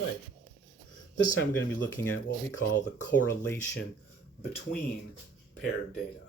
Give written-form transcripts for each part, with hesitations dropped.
Right. This time we're going to be looking at what we call the correlation between paired data.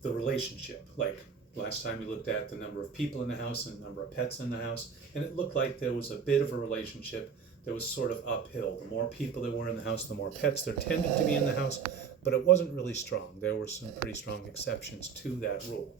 The relationship, like last time we looked at the number of people in the house and the number of pets in the house, and it looked like there was a bit of a relationship that was sort of uphill. The more people there were in the house, the more pets there tended to be in the house, but it wasn't really strong. There were some pretty strong exceptions to that rule.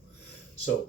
So,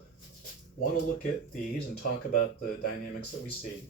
want to look at these and talk about the dynamics that we see.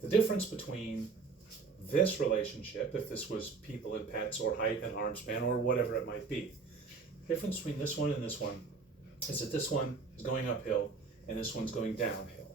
The difference between this relationship, if this was people and pets or height and arm span or whatever it might be, the difference between this one and this one is that this one is going uphill and this one's going downhill.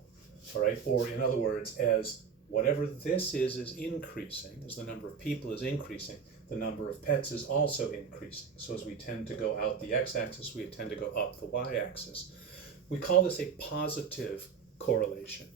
All right? Or in other words, as whatever this is increasing, as the number of people is increasing, the number of pets is also increasing. So as we tend to go out the x-axis, we tend to go up the y-axis. We call this a positive correlation.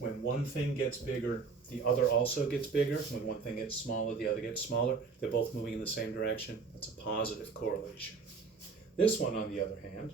When one thing gets bigger, the other also gets bigger. When one thing gets smaller, the other gets smaller. They're both moving in the same direction. That's a positive correlation. This one, on the other hand,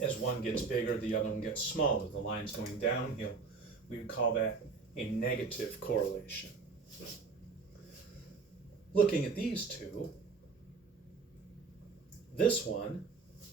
as one gets bigger, the other one gets smaller. The line's going downhill. We would call that a negative correlation. Looking at these two, this one,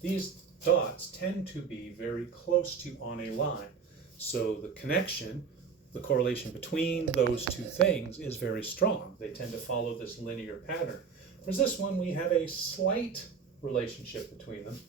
these dots tend to be very close to on a line. So the connection, the correlation between those two things is very strong. They tend to follow this linear pattern. Whereas this one, we have a slight relationship between them,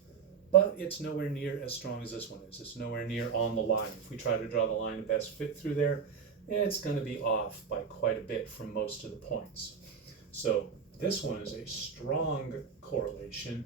but it's nowhere near as strong as this one is. It's nowhere near on the line. If we try to draw the line to best fit through there, it's going to be off by quite a bit from most of the points. So this one is a strong correlation,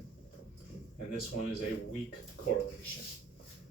and this one is a weak correlation.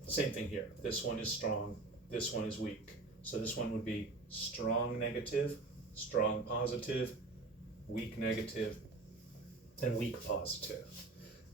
Same thing here. This one is strong, this one is weak. So this one would be strong negative, strong positive, weak negative, and weak positive.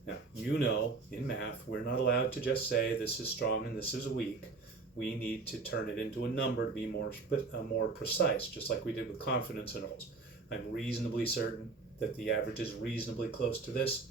Now, you know, in math, we're not allowed to just say this is strong and this is weak. We need to turn it into a number to be more precise, just like we did with confidence intervals. I'm reasonably certain that the average is reasonably close to this.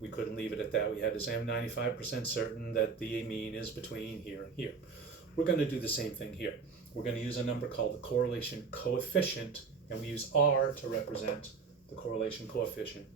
We couldn't leave it at that. We had to say I'm 95% certain that the mean is between here and here. We're going to do the same thing here. We're going to use a number called the correlation coefficient, and we use R to represent the correlation coefficient.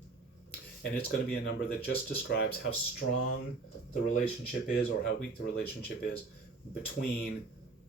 And it's going to be a number that just describes how strong the relationship is or how weak the relationship is between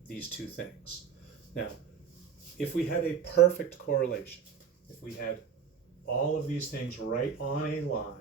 these two things. Now, if we had a perfect correlation, if we had all of these things right on a line,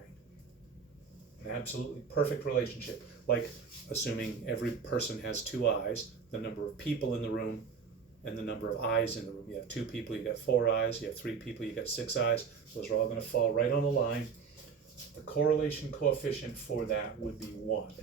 an absolutely perfect relationship, like assuming every person has two eyes, the number of people in the room and the number of eyes in the room. You have two people, you got 4 eyes. You have 3 people, you got 6 eyes. Those are all going to fall right on the line. The correlation coefficient for that would be 1.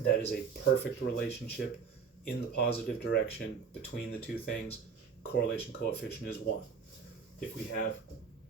That is a perfect relationship in the positive direction between the two things. Correlation coefficient is 1. If we have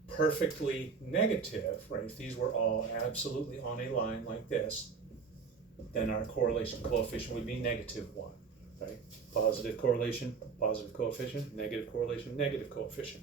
perfectly negative, right, if these were all absolutely on a line like this, then our correlation coefficient would be -1, right? Positive correlation, positive coefficient, negative correlation, negative coefficient.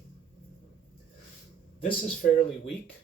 This is fairly weak.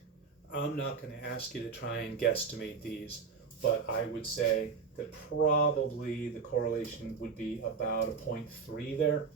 I'm not going to ask you to try and guesstimate these, but I would say that probably the correlation would be about a 0.3 there.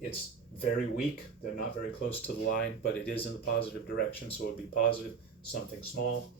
It's very weak. They're not very close to the line, but it is in the positive direction, so it would be positive, something small.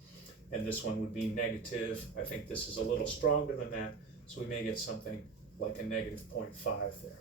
And this one would be negative. I think this is a little stronger than that, so we may get something like a -0.5 there.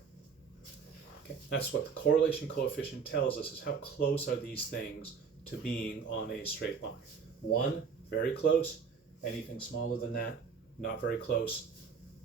Okay, that's what the correlation coefficient tells us, is how close are these things to being on a straight line. 1, very close. Anything smaller than that, not very close.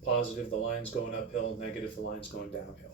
Positive, the line's going uphill. Negative, the line's going downhill.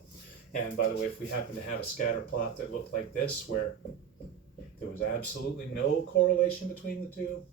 And by the way, if we happen to have a scatter plot that looked like this, where there was absolutely no correlation between the two,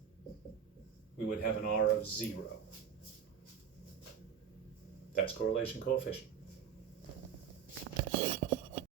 we would have an R of 0. That's correlation coefficient.